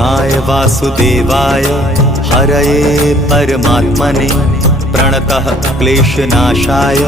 कृष्णाय वासुदेवाय हरये परमात्मने प्रणतः क्लेशनाशाय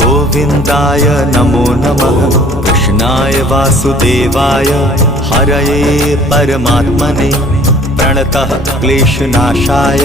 गोविन्दाय नमो नमः। कृष्णाय वासुदेवाय हरये परमात्मने प्रणतः क्लेशनाशाय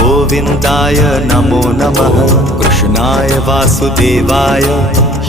गोविन्दाय नमो नमः। कृष्णाय वासुदेवाय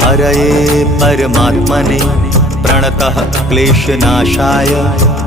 हरये परमात्मने प्रणतः क्लेशनाशाय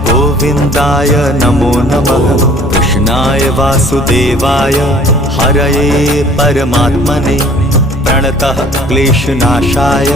गोविन्दाय नमो नमः। कृष्णाय वासुदेवाय हरये परमात्मने प्रणतः क्लेशनाशाय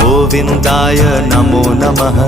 गोविन्दाय नमो नमः।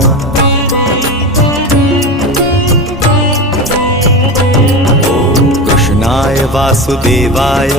कृष्णाय वासुदेवाय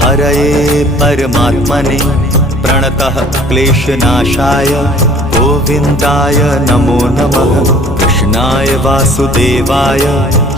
हरये परमात्मने प्रणतः क्लेशनाशाय गोविन्दाय नमो नमः। कृष्णाय वासुदेवाय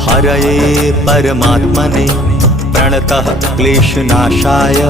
हरये परमात्मने प्रणतः क्लेशनाशाय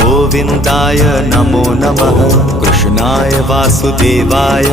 गोविन्दाय नमो नमः। कृष्णाय वासुदेवाय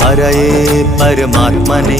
हरये परमात्मने